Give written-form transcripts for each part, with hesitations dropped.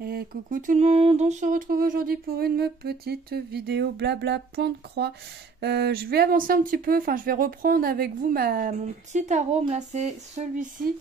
Et coucou tout le monde, on se retrouve aujourd'hui pour une petite vidéo blabla point de croix. Je vais avancer un petit peu, enfin je vais reprendre avec vous mon petit arôme là, c'est celui-ci.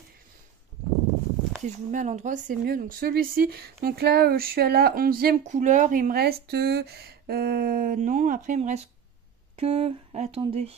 Si je vous le mets à l'endroit c'est mieux, donc celui-ci. Donc là je suis à la 11e couleur, il me reste... non, après il me reste que... Attendez...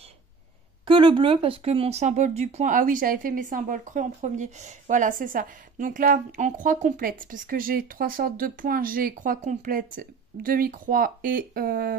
Que le bleu parce que mon symbole du point, ah oui, j'avais fait mes symboles creux en premier, voilà, c'est ça. Donc là en croix complète, parce que j'ai trois sortes de points, j'ai croix complète, demi-croix et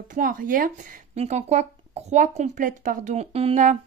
point arrière. Donc en croix complète, pardon, on a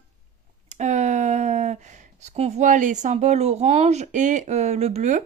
ce qu'on voit, les symboles orange et le bleu.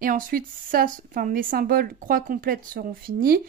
Et ensuite ça, enfin mes symboles croix complète seront finis.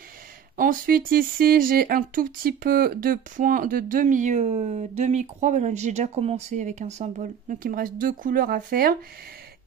Ensuite, ici, j'ai un tout petit peu de points de demi-croix. J'ai déjà commencé avec un symbole. Donc, il me reste deux couleurs à faire.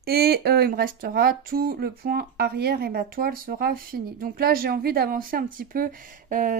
Et il me restera tout le point arrière et ma toile sera finie. Donc là, j'ai envie d'avancer un petit peu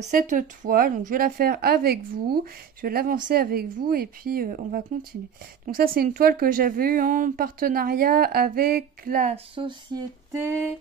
cette toile. Donc, je vais la faire avec vous. Je vais l'avancer avec vous et puis on va continuer. Donc ça, c'est une toile que j'avais eue en partenariat avec la société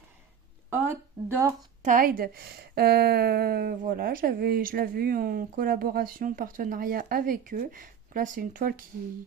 Outdoor Tide. Voilà, je l'avais eu en collaboration, partenariat avec eux. Donc là, c'est une toile qui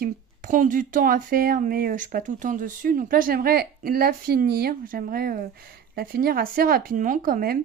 me prend du temps à faire, mais je suis pas tout le temps dessus. Donc là, j'aimerais la finir. J'aimerais la finir assez rapidement quand même.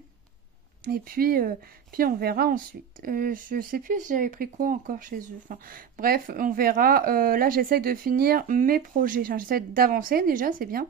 Et puis on verra ensuite. Je sais plus si j'avais pris quoi encore chez eux. Enfin, bref, on verra. Là, j'essaye de finir mes projets. Enfin, j'essaie d'avancer déjà, c'est bien.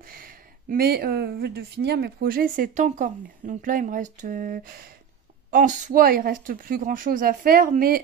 Mais de finir mes projets, c'est encore mieux. Donc là, il me reste... en soi, il reste plus grand chose à faire, mais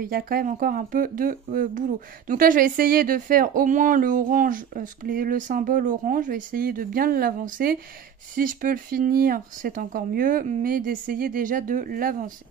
il y a quand même encore un peu de boulot. Donc là, je vais essayer de faire au moins le orange, le symbole orange. Je vais essayer de bien l'avancer. Si je peux le finir, c'est encore mieux, mais d'essayer déjà de l'avancer.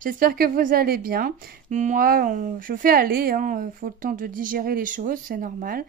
J'espère que vous allez bien. Moi, je fais aller, hein, faut le temps de digérer les choses, c'est normal.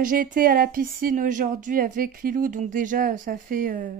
J'ai été à la piscine aujourd'hui avec Lilou, donc déjà ça fait...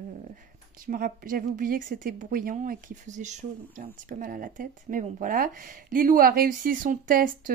j'avais oublié que c'était bruyant et qu'il faisait chaud, donc j'ai un petit peu mal à la tête. Mais bon, voilà. Lilou a réussi son test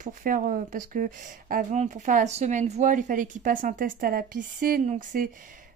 pour faire... parce que avant, pour faire la semaine voile, il fallait qu'il passe un test à la piscine. Donc c'est...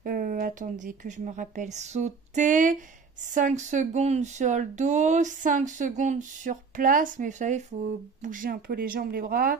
attendez que je me rappelle. Sauter... 5 secondes sur le dos, 5 secondes sur place, mais vous savez, il faut bouger un peu les jambes, les bras.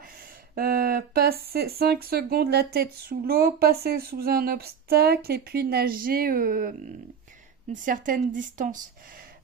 Passer 5 secondes la tête sous l'eau, passer sous un obstacle et puis nager une certaine distance.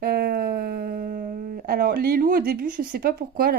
Alors Lilou au début je sais pas pourquoi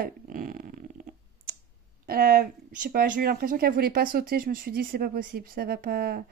je sais pas, j'ai eu l'impression qu'elle voulait pas sauter, je me suis dit c'est pas possible, ça va pas,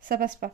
ça passe pas.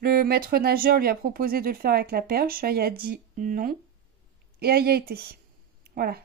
Le maître nageur lui a proposé de le faire avec la perche, elle a dit non et elle y a été. Voilà.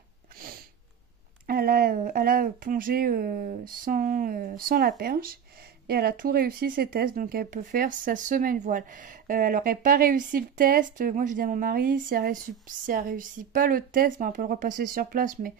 Elle a plongé sans la perche et elle a tout réussi ses tests, donc elle peut faire sa semaine voile. Elle n'aurait pas réussi le test. Moi, j'ai dit à mon mari, si elle réussit pas le test, ben, elle peut le repasser sur place, mais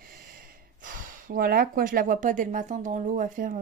voilà, quoi, je la vois pas dès le matin dans l'eau à faire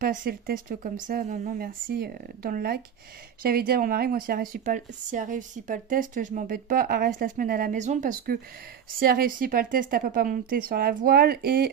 passer le test comme ça. Non, non, merci, dans le lac. J'avais dit à mon mari, moi, si elle réussit pas le test, je m'embête pas, elle reste la semaine à la maison parce que si elle réussit pas le test, elle peut pas monter sur la voile et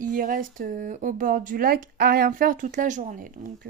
il reste au bord du lac à rien faire toute la journée. Donc,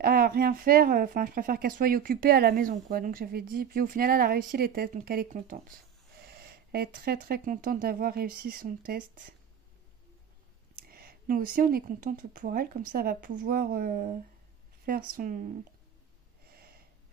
à rien faire, enfin, je préfère qu'elle soit occupée à la maison, quoi. Donc, j'avais dit, puis au final, elle a réussi les tests, donc elle est contente. Elle est très, très contente d'avoir réussi son test. Nous aussi, on est contente pour elle, comme ça, elle va pouvoir faire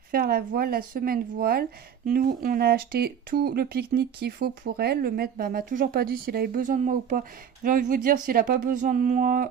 faire la voile, la semaine voile. Nous, on a acheté tout le pique-nique qu'il faut pour elle. Le maître m'a toujours pas dit s'il avait besoin de moi ou pas. J'ai envie de vous dire, s'il a pas besoin de moi,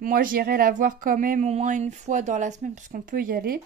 moi j'irai la voir quand même au moins une fois dans la semaine, parce qu'on peut y aller.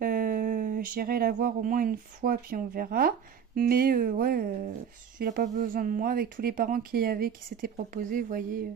J'irai la voir au moins une fois, puis on verra. Mais ouais, s'il n'a pas besoin de moi, avec tous les parents qui y avaient, qui s'étaient proposés, vous voyez,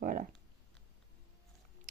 voilà.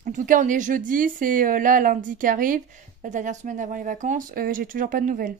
En tout cas, on est jeudi, c'est là lundi qui arrive, la dernière semaine avant les vacances. J'ai toujours pas de nouvelles.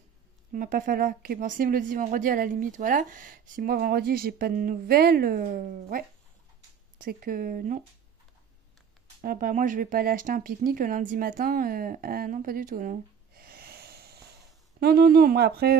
Il m'a pas fallu que. Bon, s'il me le dit vendredi à la limite, voilà. Si moi vendredi j'ai pas de nouvelles, ouais, c'est que non. Ah bah moi je vais pas aller acheter un pique-nique le lundi matin. Ah non, pas du tout, non. Non, non, non, moi après,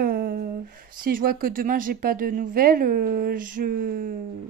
si je vois que demain j'ai pas de nouvelles, je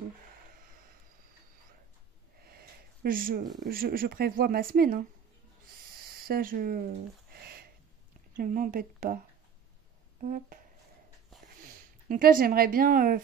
prévois ma semaine, hein. ça, je m'embête pas. Hop. Donc là, j'aimerais bien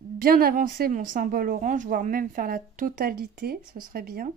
bien avancer mon symbole orange, voire même faire la totalité, ce serait bien.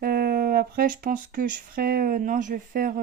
Après, je pense que je ferai... non, je vais faire...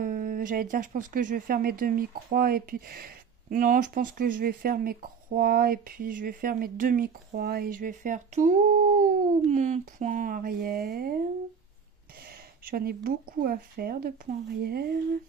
j'allais dire, je pense que je vais faire mes demi-croix et puis... Non, je pense que je vais faire mes croix et puis je vais faire mes demi-croix et je vais faire tout mon point arrière. J'en ai beaucoup à faire de points arrière.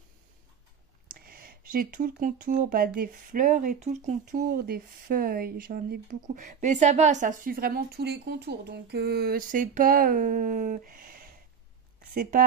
J'ai tout le contour des fleurs et tout le contour des feuilles. J'en ai beaucoup. Mais ça va, ça suit vraiment tous les contours. Donc c'est pas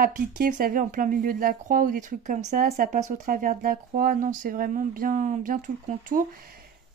à piquer, vous savez, en plein milieu de la croix ou des trucs comme ça. Ça passe au travers de la croix. Non, c'est vraiment bien, bien tout le contour.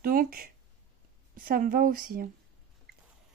Donc ça me va aussi, hein.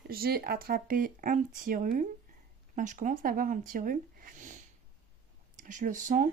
J'ai attrapé un petit rhume. Enfin, je commence à avoir un petit rhume. Je le sens.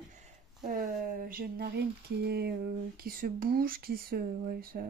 J'ai une narine qui se bouge, ouais, ça...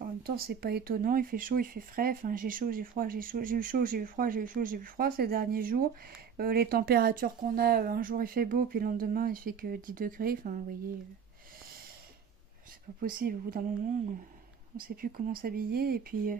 En même temps, c'est pas étonnant. Il fait chaud, il fait frais. Enfin, j'ai chaud, j'ai froid, j'ai chaud, j'ai eu chaud, j'ai eu froid, j'ai eu chaud, j'ai eu froid ces derniers jours. Les températures qu'on a, un jour il fait beau, puis le lendemain il fait que 10 degrés. Enfin, vous voyez, c'est pas possible. Au bout d'un moment, on sait plus comment s'habiller. Et puis,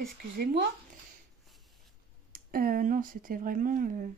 excusez-moi. Non, c'était vraiment...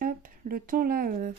Hop, le temps là,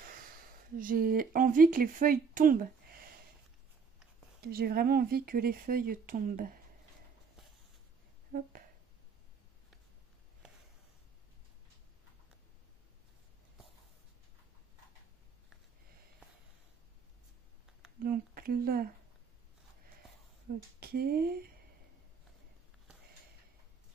j'ai envie que les feuilles tombent. J'ai vraiment envie que les feuilles tombent. Hop. Donc là, ok.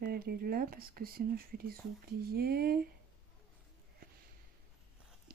Je vais aller là parce que sinon je vais les oublier.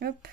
Hop.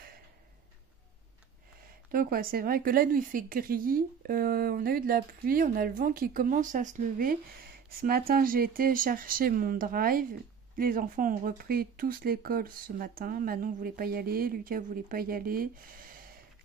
Donc ouais, c'est vrai que là, nous, il fait gris. On a eu de la pluie, on a le vent qui commence à se lever. Ce matin, j'ai été chercher mon drive. Les enfants ont repris tous l'école ce matin. Manon voulait pas y aller, Lucas voulait pas y aller.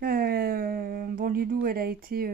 Bon, Lilou, elle a été...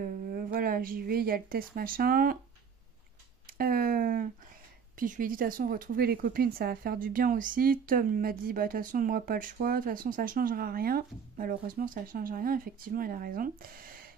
voilà, j'y vais, il y a le test machin. Puis je lui ai dit, de toute façon, retrouver les copines, ça va faire du bien aussi. Tom m'a dit, bah de toute façon, moi, pas le choix. De toute façon, ça changera rien. Malheureusement, ça change rien. Effectivement, il a raison.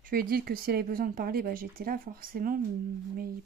Je lui ai dit que si elle avait besoin de parler, bah j'étais là forcément. Mais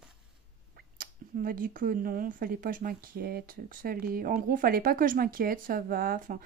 il m'a dit que non, fallait pas que je m'inquiète. Que ça allait... En gros, fallait pas que je m'inquiète, ça va. Enfin,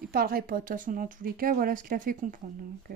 il parlerait pas. De toute façon, dans tous les cas, voilà ce qu'il a fait comprendre. Donc,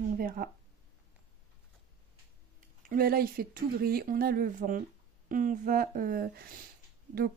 on verra. Mais là, il fait tout gris, on a le vent, on va... donc,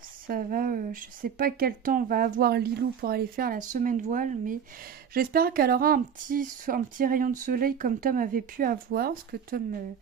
ça va... je sais pas quel temps va avoir Lilou pour aller faire la semaine voile, mais j'espère qu'elle aura un petit rayon de soleil comme Tom avait pu avoir, parce que Tom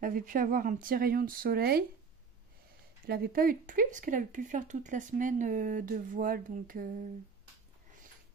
avait pu avoir un petit rayon de soleil. Elle n'avait pas eu de pluie, parce qu'elle avait pu faire toute la semaine de voile, donc...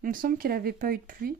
il me semble qu'elle n'avait pas eu de pluie.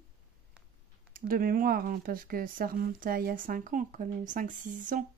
De mémoire, hein, parce que ça remonte à il y a 5 ans quand même, 5-6 ans.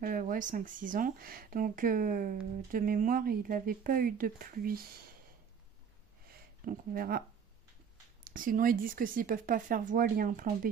Ouais, 5-6 ans. Donc, de mémoire, il n'avait pas eu de pluie. Donc, on verra. Sinon, ils disent que s'ils peuvent pas faire voile, il y a un plan B.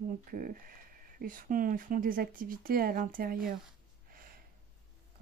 Donc, ils feront des activités à l'intérieur.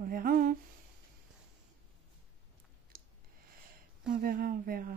On verra, hein. On verra.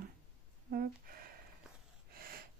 Hop.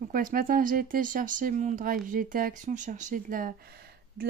Donc ouais, ce matin j'ai été chercher mon drive, j'ai été à Action chercher de la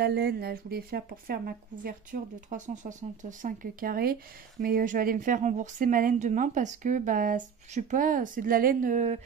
laine, là je voulais faire pour faire ma couverture de 365 carrés, mais je vais aller me faire rembourser ma laine demain parce que bah je sais pas, c'est de la laine,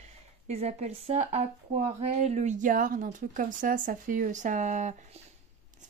ils appellent ça aquarelle yarn, un truc comme ça fait ça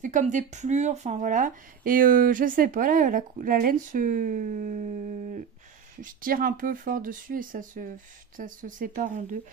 fait comme des plures, enfin voilà, et je sais pas, là la laine je tire un peu fort dessus et ça se sépare en deux.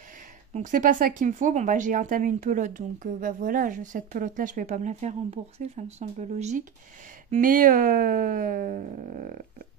Donc c'est pas ça qu'il me faut. Bon bah j'ai entamé une pelote, donc bah voilà, cette pelote là je vais pas me la faire rembourser, ça me semble logique. Mais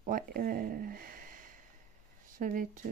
ouais, ça va être...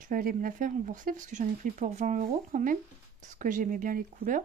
Je vais aller me la faire rembourser parce que j'en ai pris pour 20 € quand même, parce que j'aimais bien les couleurs.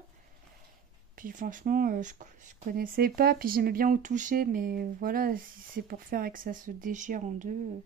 Puis franchement, je connaissais pas, puis j'aimais bien au toucher, mais voilà, si c'est pour faire et que ça se déchire en deux,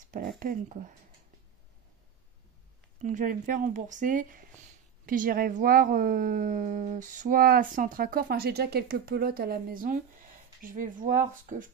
c'est pas la peine quoi. Donc j'allais me faire rembourser. Puis j'irai voir soit à Centre Accord, enfin j'ai déjà quelques pelotes à la maison. Je vais voir ce que je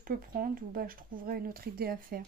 peux prendre ou bah je trouverai une autre idée à faire.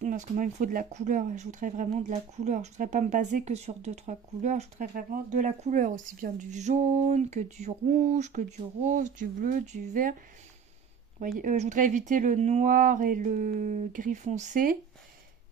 Parce que moi il me faut de la couleur, je voudrais vraiment de la couleur. Je voudrais pas me baser que sur deux trois couleurs, je voudrais vraiment de la couleur, aussi bien du jaune que du rouge, que du rose, du bleu, du vert. Vous voyez, je voudrais éviter le noir et le gris foncé.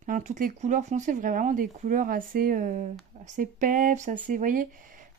Enfin, toutes les couleurs foncées, je voudrais vraiment des couleurs assez peps, assez, vous voyez.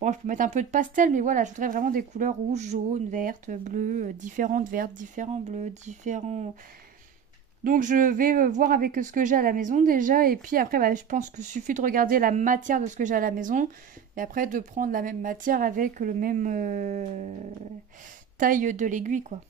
Bon, je peux mettre un peu de pastel, mais voilà, je voudrais vraiment des couleurs rouges, jaunes, vertes, bleues, différentes vertes, différents bleus, différents. Donc je vais voir avec ce que j'ai à la maison déjà, et puis après, bah, je pense qu'il suffit de regarder la matière de ce que j'ai à la maison, et après de prendre la même matière avec le même taille de l'aiguille, quoi.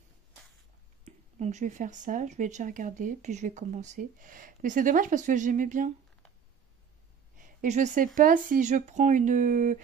Donc je vais faire ça, je vais déjà regarder, puis je vais commencer. Mais c'est dommage parce que j'aimais bien. Et je sais pas si je prends une.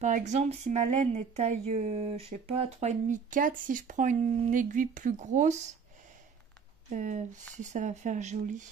Par exemple, si ma laine est taille, je sais pas, 3,5, 4, si je prends une aiguille plus grosse, si ça va faire joli.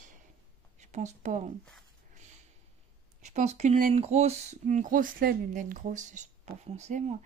Je pense pas, hein. Je pense qu'une laine grosse, une laine grosse, je suis pas français moi.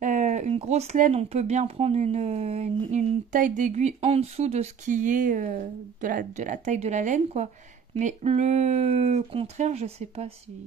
Une grosse laine, on peut bien prendre une taille d'aiguille en dessous de ce qui est de la taille de la laine, quoi. Mais le contraire, je sais pas si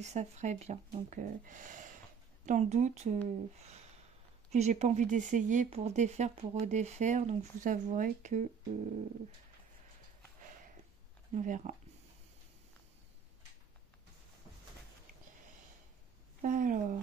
ça ferait bien. Donc, dans le doute, puis j'ai pas envie d'essayer pour défaire, pour redéfaire. Donc, je vous avouerai que on verra. Alors.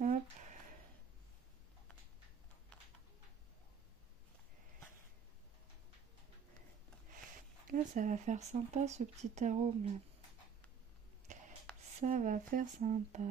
Hop. Là, ça va faire sympa ce petit arôme là. Ça va faire sympa.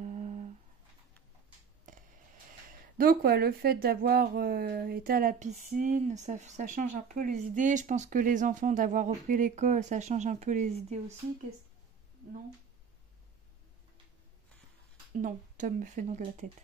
Donc, ouais, le fait d'avoir été à la piscine, ça change un peu les idées. Je pense que les enfants, d'avoir repris l'école, ça change un peu les idées aussi. Non. Non, Tom me fait non de la tête.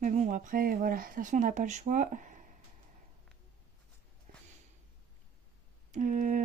Mais bon, après, voilà. De toute façon, on n'a pas le choix.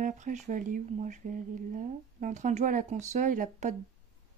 Après, je vais aller où? Moi, je vais aller là. Il est en train de jouer à la console. Il a pas de...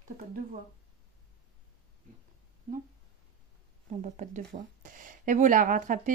T'as pas de devoir? Non? Bon, bah, pas de devoir. Et bon,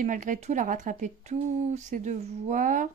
malgré tout, il a rattrapé tous ses devoirs.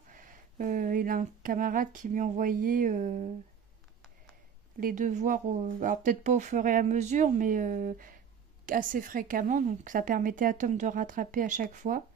Il a un camarade qui lui a envoyé les devoirs, alors peut-être pas au fur et à mesure, mais assez fréquemment. Donc ça permettait à Tom de rattraper à chaque fois.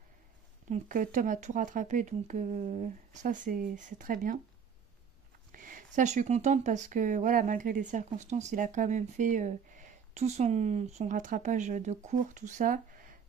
Donc Tom a tout rattrapé, donc ça c'est très bien. Ça je suis contente parce que voilà, malgré les circonstances, il a quand même fait tout son rattrapage de cours, tout ça.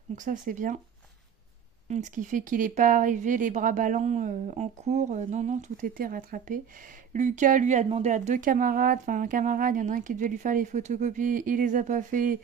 Donc ça c'est bien. Ce qui fait qu'il n'est pas arrivé les bras ballants en cours. Non, non, tout était rattrapé. Lucas, lui, a demandé à deux camarades, enfin un camarade, il y en a un qui devait lui faire les photocopies, il les a pas fait.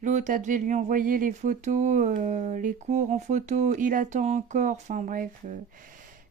L'autre a devait lui envoyer les photos, les cours en photo, il attend encore. Enfin bref,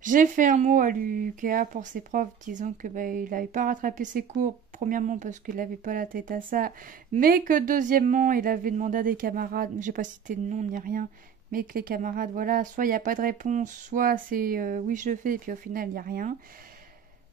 j'ai fait un mot à Lucas pour ses profs disant que bah, il n'avait pas rattrapé ses cours. Premièrement parce qu'il n'avait pas la tête à ça, mais que deuxièmement il avait demandé à des camarades, j'ai pas cité de nom ni rien, mais que les camarades, voilà, soit il n'y a pas de réponse, soit c'est oui je fais, et puis au final il n'y a rien.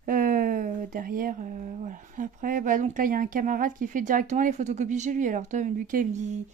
Derrière, voilà. Après, bah donc là il y a un camarade qui fait directement les photocopies chez lui. Alors toi, Lucas il me dit,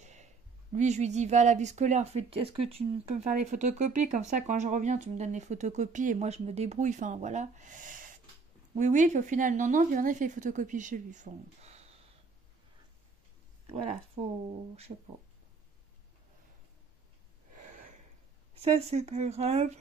lui je lui dis va à la vie scolaire, est-ce que tu peux me faire les photocopies comme ça quand je reviens tu me donnes les photocopies et moi je me débrouille. Enfin voilà. Oui oui, puis au final non non, puis il en a fait les photocopies chez lui. Enfin, voilà, je sais pas. Ça, c'est pas grave.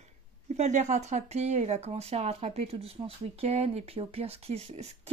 Il va les rattraper, il va commencer à rattraper tout doucement ce week-end. Et puis au pire, ce qu'il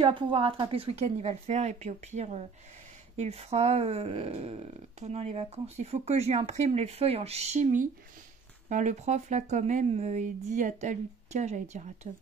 va pouvoir rattraper ce week-end, il va le faire. Et puis au pire, il le fera pendant les vacances. Il faut que je lui imprime les feuilles en chimie. Alors le prof, là, quand même, il dit à Lucas, j'allais dire à Tom.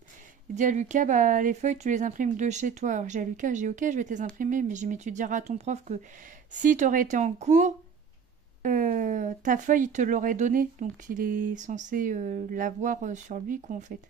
Il dit à Lucas, bah les feuilles, tu les imprimes de chez toi. Alors j'ai à Lucas, j'ai dit ok, je vais te les imprimer. Mais tu diras à ton prof que si tu aurais été en cours, ta feuille, il te l'aurait donnée. Donc, il est censé l'avoir sur lui, quoi, en fait.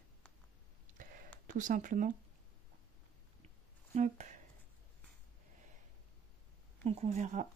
Tout simplement. Hop. Donc on verra.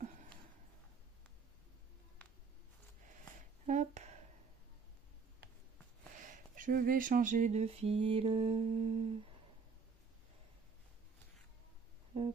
Hop. Je vais changer de fil. Hop.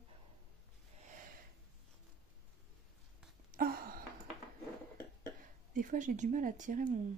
Oh. Des fois j'ai du mal à tirer mon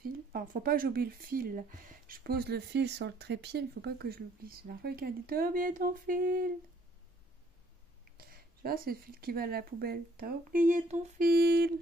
fil. Alors faut pas que j'oublie le fil. Je pose le fil sur le trépied, mais faut pas que je l'oublie. C'est la fois quelqu'un a dit t'as oublié ton fil. Tu vois, c'est le fil qui va à la poubelle. T'as oublié ton fil.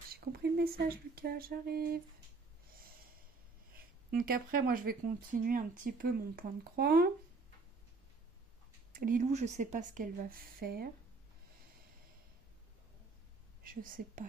J'ai compris le message, Lucas, j'arrive. Donc après, moi, je vais continuer un petit peu mon point de croix. Lilou, je sais pas ce qu'elle va faire. Je sais pas.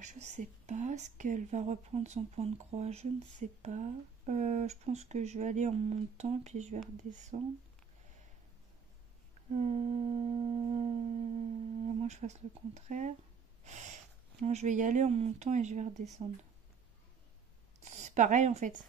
Est-ce qu'elle va reprendre son point de croix? Je ne sais pas. Je pense que je vais aller en montant, puis je vais redescendre. Moi, je fasse le contraire. Non, je vais y aller en montant et je vais redescendre. C'est pareil, en fait.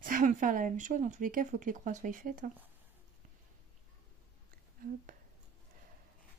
Ça va me faire la même chose. Dans tous les cas, il faut que les croix soient faites. Hein. Hop.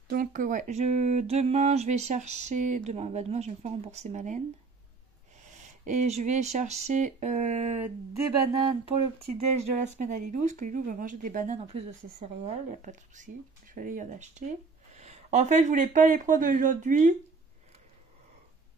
Donc, ouais, demain, je vais chercher... Demain, je vais me faire rembourser ma laine. Et je vais chercher des bananes pour le petit-déj de la semaine à Lilou. Parce que Lilou va manger des bananes en plus de ses céréales. Il n'y a pas de souci. Je vais aller y en acheter. En fait, je voulais pas les prendre aujourd'hui.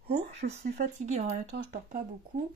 Oh, je suis fatiguée. En même temps, je dors pas beaucoup.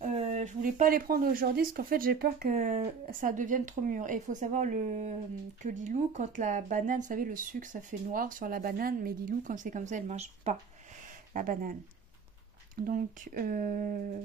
Je voulais pas les prendre aujourd'hui parce qu'en fait, j'ai peur que ça devienne trop mûr. Et il faut savoir que Lilou, quand la banane, vous savez, le sucre, ça fait noir sur la banane. Mais Lilou, quand c'est comme ça, elle mange pas la banane. Donc, et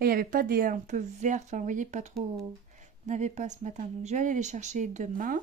il n'y avait pas des un peu vertes, enfin, vous voyez, pas trop, il n'y en avait pas ce matin. Donc, je vais aller les chercher demain.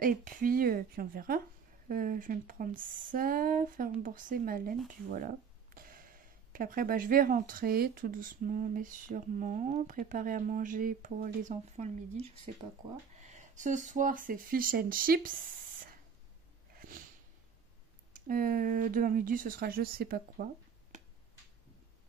Et puis on verra. Je vais me prendre ça, faire rembourser ma laine, puis voilà. Puis après, je vais rentrer tout doucement, mais sûrement, préparer à manger pour les enfants le midi, je sais pas quoi. Ce soir, c'est fish and chips. Demain midi, ce sera je sais pas quoi.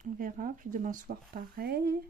On verra. Puis demain soir, pareil.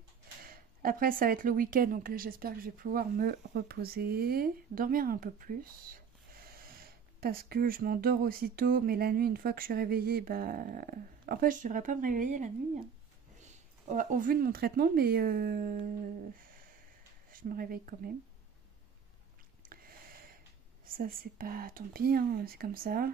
Après, ça va être le week-end. Donc là, j'espère que je vais pouvoir me reposer. Dormir un peu plus. Parce que je m'endors aussitôt. Mais la nuit, une fois que je suis réveillée, en fait, je devrais pas me réveiller la nuit. Hein. Au vu de mon traitement, mais je me réveille quand même. Ça, c'est pas... Tant pis, hein. C'est comme ça.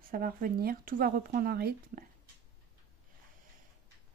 Ça va revenir, tout va reprendre un rythme.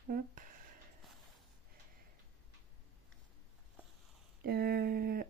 Hop.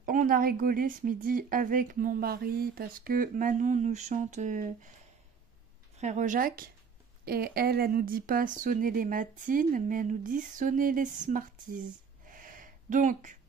On a rigolé ce midi avec mon mari parce que Manon nous chante Frère Jacques. Et elle nous dit pas sonner les matines, mais elle nous dit sonner les Smarties. Donc,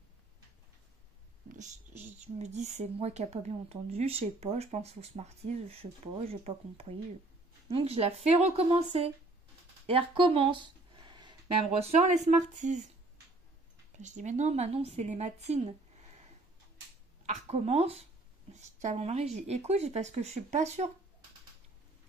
je me dis, c'est moi qui n'ai pas bien entendu, je sais pas, je pense aux Smarties, je sais pas, j'ai pas compris. Donc je la fais recommencer. Et elle recommence. Mais elle me ressort les Smarties. Je dis, mais non, Manon, c'est les matines. Elle recommence. Je dis à mon mari, je dis, écoute, parce que je suis pas sûre.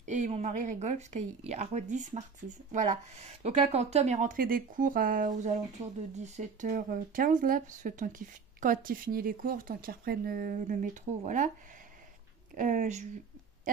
Et mon mari rigole parce qu'il a redit Smarties. Voilà. Donc là, quand Tom est rentré des cours aux alentours de 17h15, là, parce que quand il finit les cours, tant qu'il reprenne le métro, voilà. Elle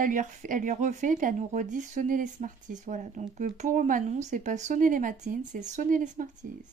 lui a refait, puis elle nous redit sonner les Smarties. Voilà. Donc pour Manon, c'est pas sonner les matines, c'est sonner les Smarties.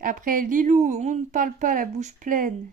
Après Lilou, on ne parle pas la bouche pleine.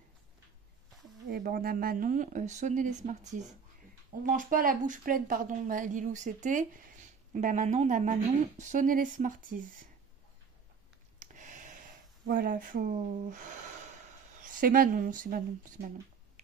Et on a Manon, sonner les Smarties. On mange pas la bouche pleine, pardon, Lilou, c'était. Maintenant, on a Manon, sonner les Smarties. Voilà, faut... C'est Manon.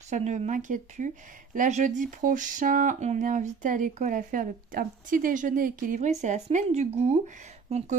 Ça ne m'inquiète plus. Là, jeudi prochain, on est invité à l'école à faire un petit déjeuner équilibré. C'est la semaine du goût. Donc,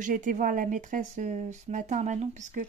j'ai été voir la maîtresse ce matin à Manon, parce que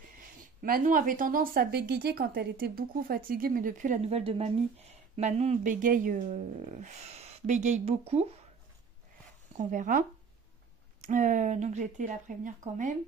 Manon avait tendance à bégayer quand elle était beaucoup fatiguée, mais depuis la nouvelle de mamie, Manon bégaye beaucoup. Donc, on verra. Donc, j'ai été la prévenir quand même.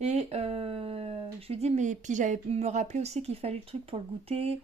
Et je lui dis, mais puis j'avais me rappelé aussi qu'il fallait le truc pour le goûter.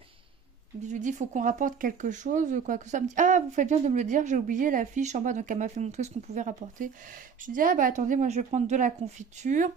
Je lui dis, il faut qu'on rapporte quelque chose, quoi que ça. Elle me dit, ah, vous faites bien de me le dire, j'ai oublié la fiche en bas. Donc elle m'a fait montrer ce qu'on pouvait rapporter. Je lui dis, attendez, moi je vais prendre de la confiture.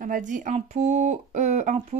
Elle m'a dit un pot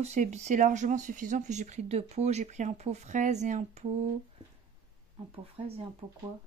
c'est largement suffisant. Puis j'ai pris 2 pots. J'ai pris un pot fraise et un pot... Un pot fraise et un pot quoi?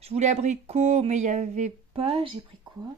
Je voulais abricot, mais il n'y avait pas. J'ai pris quoi?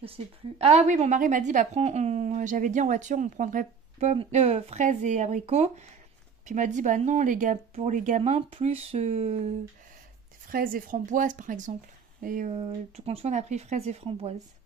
Je sais plus. Ah oui, mon mari m'a dit, bah j'avais dit en voiture, on prendrait fraises et abricots. Puis il m'a dit, bah non, pour les gamins, plus fraises et framboises, par exemple. Et tout compte fait, on a pris fraises et framboises.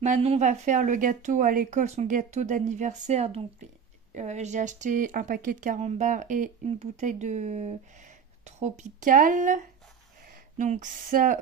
Manon va faire le gâteau à l'école, son gâteau d'anniversaire. Donc, j'ai acheté un paquet de carambars et une bouteille de Tropical. Donc ça,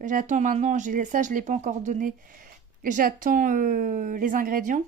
j'attends maintenant. Ça, je ne l'ai pas encore donné. J'attends les ingrédients.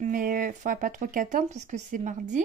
Mais il ne faudra pas trop qu'attendre parce que c'est mardi.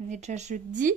On est déjà jeudi.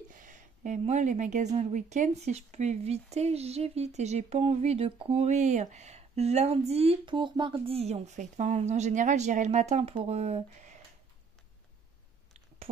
Et moi, les magasins le week-end, si je peux éviter, j'évite. Et j'ai pas envie de courir lundi pour mardi, en fait. Enfin, en général, j'irai le matin pour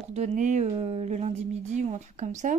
donner le lundi midi ou un truc comme ça.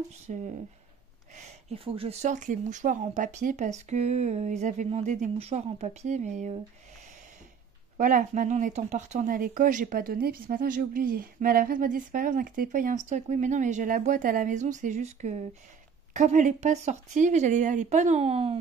Il faut que je sorte les mouchoirs en papier parce que ils avaient demandé des mouchoirs en papier, mais voilà, Manon étant pas retournée à l'école, j'ai pas donné, puis ce matin j'ai oublié. Mais à la fin, elle m'a dit c'est pas grave, n'inquiétez pas, il y a un stock. Oui, mais non, mais j'ai la boîte à la maison, c'est juste que comme elle est pas sortie, elle est pas dans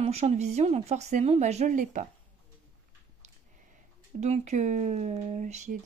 mon champ de vision, donc forcément, bah je l'ai pas. Donc j'ai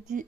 dit,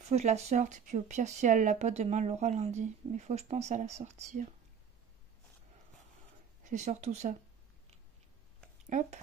faut que je la sorte, et puis au pire, si elle l'a pas demain, elle l'aura lundi. Mais faut que je pense à la sortir. C'est surtout ça. Hop.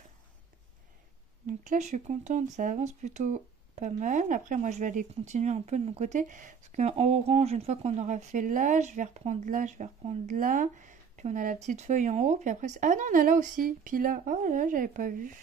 Donc là, je suis contente, ça avance plutôt pas mal. Après, moi, je vais aller continuer un peu de mon côté. Parce qu'en orange, une fois qu'on aura fait là, je vais reprendre là, je vais reprendre là. Puis on a la petite feuille en haut. Puis après, ah non, on a là aussi. Puis là, oh là, j'avais pas vu.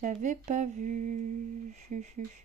J'avais pas vu.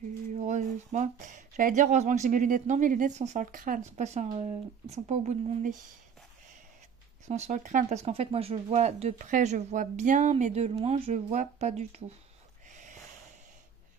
Heureusement. J'allais dire heureusement que j'ai mes lunettes. Non, mes lunettes sont sur le crâne. Elles sont pas au bout de mon nez. Elles sont sur le crâne parce qu'en fait, moi, je vois de près, je vois bien. Mais de loin, je vois pas du tout.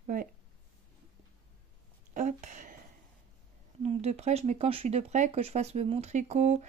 Ouais. Hop. Donc de près, quand je suis de près, que je fasse mon tricot,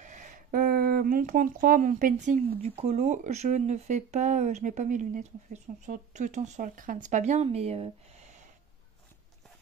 mon point de croix, mon painting ou du colo, je ne fais pas, je mets pas mes lunettes en fait, elles sont tout le temps sur le crâne. C'est pas bien, mais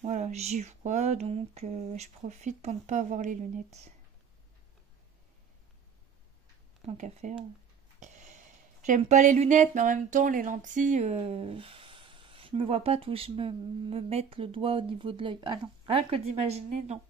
voilà, j'y vois, donc je profite pour ne pas avoir les lunettes. Tant qu'à faire. J'aime pas les lunettes, mais en même temps, les lentilles, je me vois pas tout, je me mettre le doigt au niveau de l'œil. Ah non, rien que d'imaginer, non.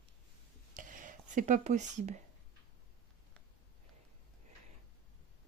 C'est pas possible.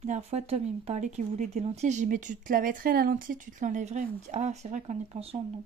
La dernière fois, Tom, il me parlait qu'il voulait des lentilles. J'ai dit, mais tu te la mettrais la lentille, tu te l'enlèverais. Il me dit, ah, c'est vrai qu'en y pensant, non.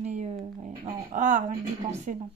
Mais, ouais, non. Ah, rien d'y penser, non.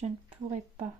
Je ne pourrais pas.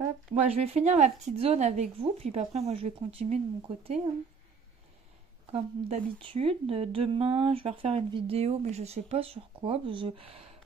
Hop. Moi, je vais finir ma petite zone avec vous, puis après, moi, je vais continuer de mon côté, hein. Comme d'habitude. Demain, je vais refaire une vidéo, mais je sais pas sur quoi.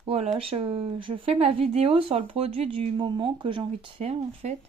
Voilà, je fais ma vidéo sur le produit du moment que j'ai envie de faire, en fait.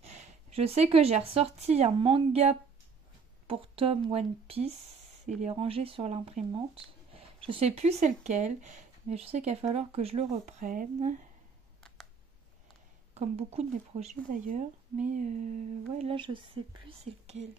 Je sais que j'ai ressorti un manga pour Tom One Piece. Il est rangé sur l'imprimante. Je sais plus c'est lequel, mais je sais qu'il va falloir que je le reprenne. Comme beaucoup de mes projets d'ailleurs. Mais ouais, là je sais plus c'est lequel.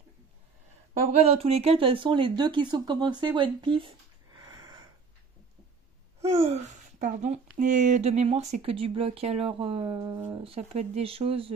Bon, après, dans tous les cas, de toute façon, les deux qui sont commencés, One Piece. Pardon. Et de mémoire, c'est que du bloc. Alors, ça peut être des choses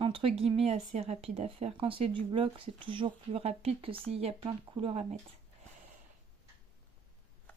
entre guillemets assez rapides à faire. Quand c'est du bloc, c'est toujours plus rapide que s'il y a plein de couleurs à mettre.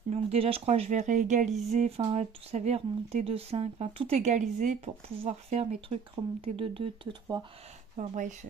Donc déjà, je crois que je vais réégaliser, enfin, vous savez, remonter de 5, enfin, tout égaliser pour pouvoir faire mes trucs, remonter de 2, de 3. Enfin, bref,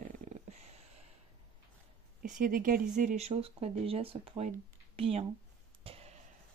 essayer d'égaliser les choses, quoi, déjà, ça pourrait être bien.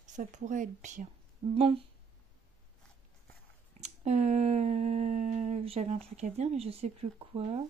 Ça pourrait être bien. Bon. J'avais un truc à dire, mais je sais plus quoi.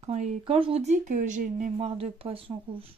Quand je vous dis que j'ai une mémoire de poisson rouge.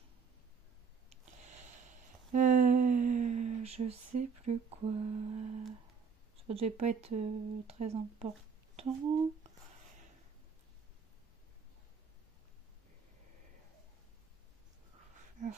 Je sais plus quoi. Ça devait pas être très important.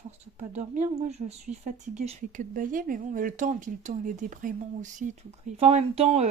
force de pas dormir. Moi, je suis fatiguée, je fais que de bâiller. Mais bon, mais le temps, puis le temps, il est déprimant aussi, tout gris. Enfin, en même temps,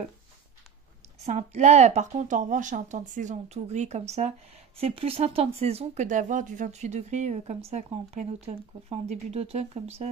là, par contre, en revanche, c'est un temps de saison tout gris comme ça. C'est plus un temps de saison que d'avoir du 28 degrés comme ça, quoi, en plein automne, quoi. Enfin, en début d'automne, comme ça.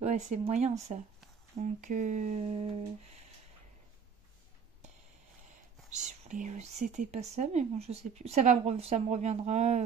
Ouais, c'est moyen, ça. Donc, c'était pas ça, mais bon, je sais plus. Ça me reviendra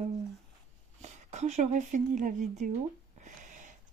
quand j'aurai fini la vidéo.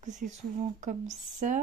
Parce que c'est souvent comme ça.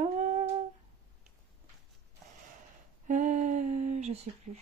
Je sais plus.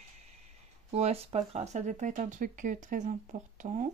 Ouais, c'est pas grave. Ça devait pas être un truc très important.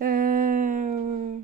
Je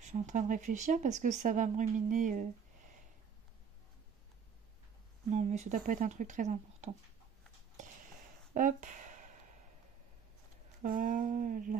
suis en train de réfléchir parce que ça va me ruminer. Non, mais ça doit pas être un truc très important. Hop. Voilà.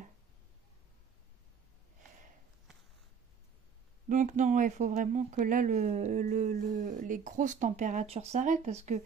Donc non, il faut vraiment que là, les grosses températures s'arrêtent parce que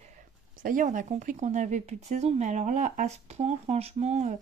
ça y est, on a compris qu'on n'avait plus de saison. Mais alors là, à ce point, franchement,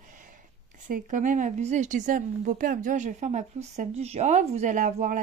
c'est quand même abusé. Je disais à mon beau-père, il me dit, oh, je vais faire ma pelouse samedi. Je dis, oh, vous allez avoir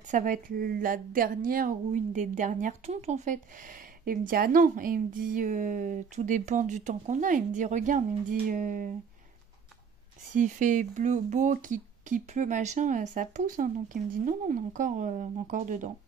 ça va être la dernière ou une des dernières tontes en fait. Et il me dit, ah non. Et il me dit, tout dépend du temps qu'on a. Il me dit, regarde, il me dit, s'il fait bleu, beau, qui pleut, machin, ça pousse. Hein. Donc il me dit, non, non, on est encore dedans.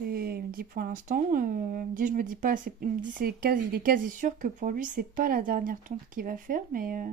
Et il me dit, pour l'instant, il me dit, je me dis pas, il me dit, il est quasi sûr que pour lui, c'est pas la dernière tonte qu'il va faire, mais.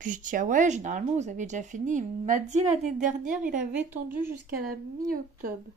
Puis je dis, ah ouais, généralement, vous avez déjà fini. Il m'a dit l'année dernière, il avait tendu jusqu'à la mi-octobre.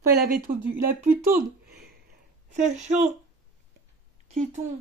Enfin, il avait tondu, il a pu tondre, sachant qu'il tombe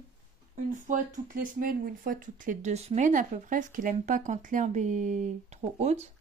une fois toutes les semaines ou une fois toutes les 2 semaines à peu près, parce qu'il aime pas quand l'herbe est trop haute.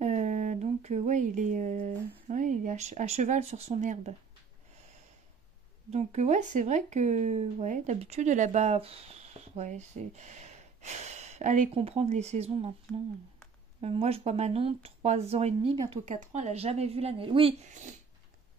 Donc ouais, il est à cheval sur son herbe. Donc ouais, c'est vrai que ouais, d'habitude là-bas, ouais, c'est aller comprendre les saisons maintenant. Moi, je vois Manon, 3 ans et demi, bientôt 4 ans, elle a jamais vu la neige. Oui,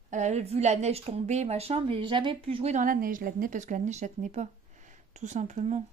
elle a vu la neige tomber, machin, mais jamais pu jouer dans la neige. La neige, parce que la neige, ça tenait pas, tout simplement.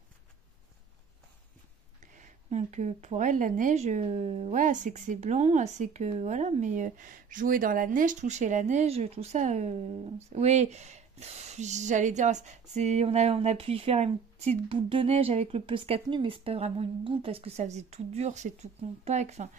Donc pour elle, la neige, ouais, c'est que c'est blanc, c'est que voilà, mais jouer dans la neige, toucher la neige, tout ça, oui, j'allais dire, on a pu y faire une petite boule de neige avec le peu nu, mais c'est pas vraiment une boule parce que ça faisait tout dur, c'est tout compact, enfin,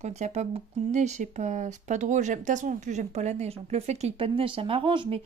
quand il n'y a pas beaucoup de neige, c'est pas drôle. De toute façon, en plus, j'aime pas la neige, donc le fait qu'il n'y ait pas de neige, ça m'arrange, mais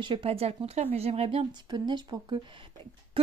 je vais pas dire le contraire, mais j'aimerais bien un petit peu de neige pour que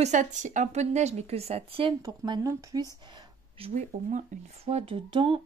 ça tienne, un peu de neige, mais que ça tienne pour que Manon puisse jouer au moins une fois dedans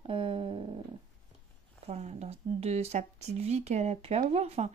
de sa petite vie qu'elle a pu avoir. Enfin,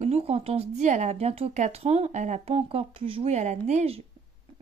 nous, quand on se dit elle a bientôt 4 ans, elle n'a pas encore pu jouer à la neige,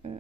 euh,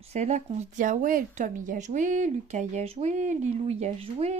c'est là qu'on se dit ah ouais, Tom y a joué, Lucas y a joué, Lilou y a joué.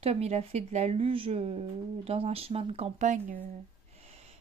Tom il a fait de la luge dans un chemin de campagne.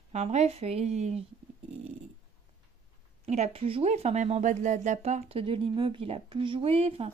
Enfin bref, il a pu jouer, enfin même en bas de l'appart, de l'immeuble, il a pu jouer. Enfin,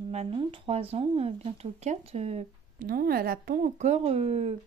Manon, 3 ans, bientôt 4, non, elle n'a pas encore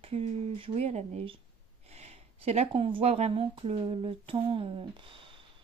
pu jouer à la neige. C'est là qu'on voit vraiment que le temps...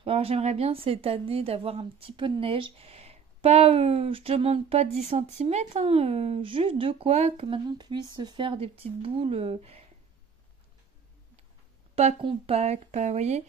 Alors j'aimerais bien cette année d'avoir un petit peu de neige. Pas, je demande pas 10 centimètres, hein, juste de quoi que Manon puisse se faire des petites boules pas compactes, pas, vous voyez.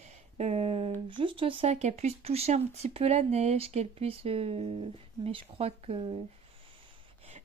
Juste ça, qu'elle puisse toucher un petit peu la neige, qu'elle puisse... Mais je crois que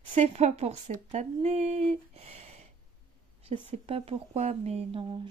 c'est pas pour cette année. Je sais pas pourquoi, mais non,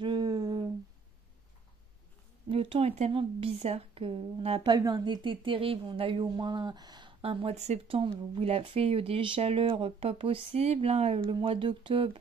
Le temps est tellement bizarre qu'on n'a pas eu un été terrible, on a eu au moins un mois de septembre où il a fait des chaleurs pas possibles, hein. Le mois d'octobre,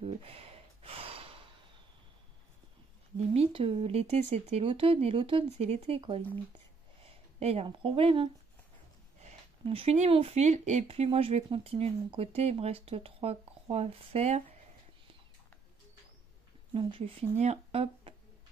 limite, l'été c'était l'automne et l'automne c'est l'été, quoi, limite. Et il y a un problème, hein. Donc, je finis mon fil et puis moi je vais continuer de mon côté. Il me reste 3 croix à faire. Donc je vais finir, hop,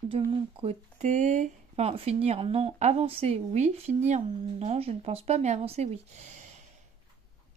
de mon côté. Enfin, finir, non. Avancer, oui. Finir, non, je ne pense pas, mais avancer, oui.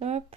Hop.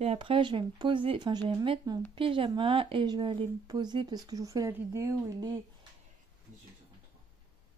Et après, je vais me poser, enfin, je vais mettre mon pyjama et je vais aller me poser parce que je vous fais la vidéo, il est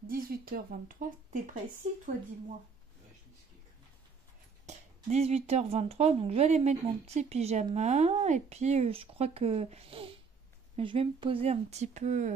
18h23. T'es précis, toi, dis-moi. 18h23, donc je vais aller mettre mon petit pyjama. Et puis, je crois que je vais me poser un petit peu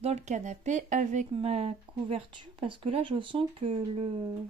dans le canapé avec ma couverture. Parce que là, je sens que le...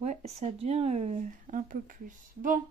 Ouais, ça devient un peu plus. Bon,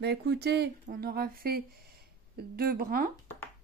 bah écoutez, on aura fait 2 brins.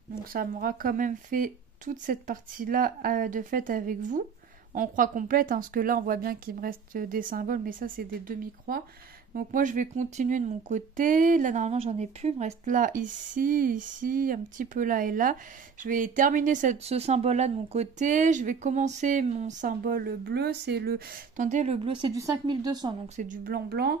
Donc ça m'aura quand même fait toute cette partie-là de fait avec vous. En croix complète, hein, parce que là, on voit bien qu'il me reste des symboles, mais ça, c'est des demi-croix. Donc moi, je vais continuer de mon côté. Là, normalement, j'en ai plus. Il me reste là, ici, un petit peu là et là. Je vais terminer ce symbole-là de mon côté. Je vais commencer mon symbole bleu. C'est le... Attendez, le bleu, c'est du 5200, donc c'est du blanc-blanc.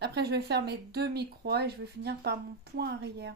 Après, je vais faire mes demi-croix et je vais finir par mon point arrière.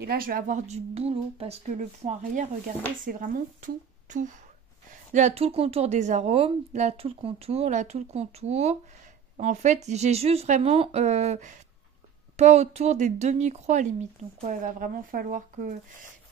Et là, je vais avoir du boulot parce que le point arrière, regardez, c'est vraiment tout. Là, tout le contour des arômes. Là, tout le contour. Là, tout le contour. En fait, j'ai juste vraiment pas autour des demi-croix limite. Donc, ouais, il va vraiment falloir que...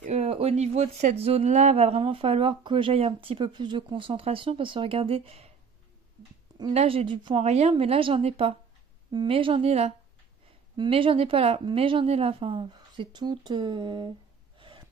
au niveau de cette zone-là, il va vraiment falloir que j'aille un petit peu plus de concentration. Parce que regardez, là, j'ai du point arrière, mais là, j'en ai pas. Mais j'en ai là. Mais j'en ai pas là. Mais j'en ai là. Enfin... C'est tout. Mais de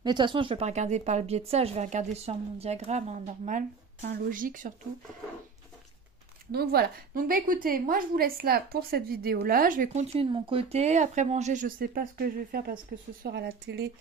toute façon, je ne vais pas regarder par le biais de ça. Je vais regarder sur mon diagramme, hein, normal. Enfin, logique surtout. Donc voilà. Donc bah écoutez, moi je vous laisse là pour cette vidéo-là. Je vais continuer de mon côté. Après manger, je ne sais pas ce que je vais faire parce que ce soir à la télé,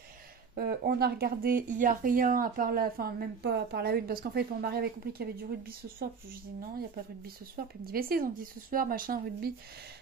on a regardé, il n'y a rien à part la... Enfin, même pas à part la une. Parce qu'en fait, mon mari avait compris qu'il y avait du rugby ce soir. Puis je lui dis non, il n'y a pas de rugby ce soir. Puis il me dit, mais si, ils ont dit ce soir, machin, rugby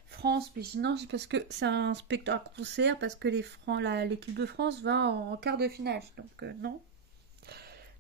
France. Puis je dis non, c'est parce que c'est un spectacle concert. Parce que l'équipe de France va en quart de finale. Donc non.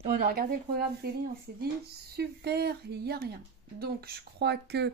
Et on a regardé le programme télé, on s'est dit, super, il n'y a rien. Donc je crois que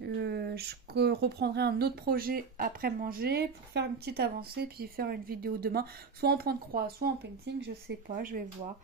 je reprendrai un autre projet après manger pour faire une petite avancée puis faire une vidéo demain, soit en point de croix, soit en painting, je sais pas, je vais voir.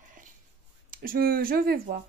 Je vais voir.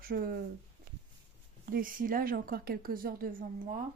D'ici là, j'ai encore quelques heures devant moi,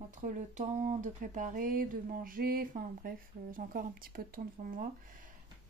entre le temps de préparer, de manger, enfin bref, j'ai encore un petit peu de temps devant moi.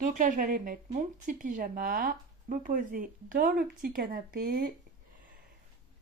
Donc là, je vais aller mettre mon petit pyjama, me poser dans le petit canapé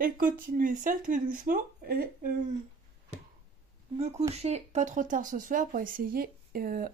et continuer ça tout doucement et me coucher pas trop tard ce soir pour essayer et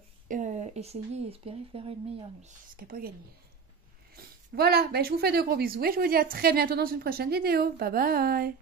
espérer faire une meilleure nuit, ce qui n'est pas gagné. Voilà, je vous fais de gros bisous et je vous dis à très bientôt dans une prochaine vidéo. Bye bye.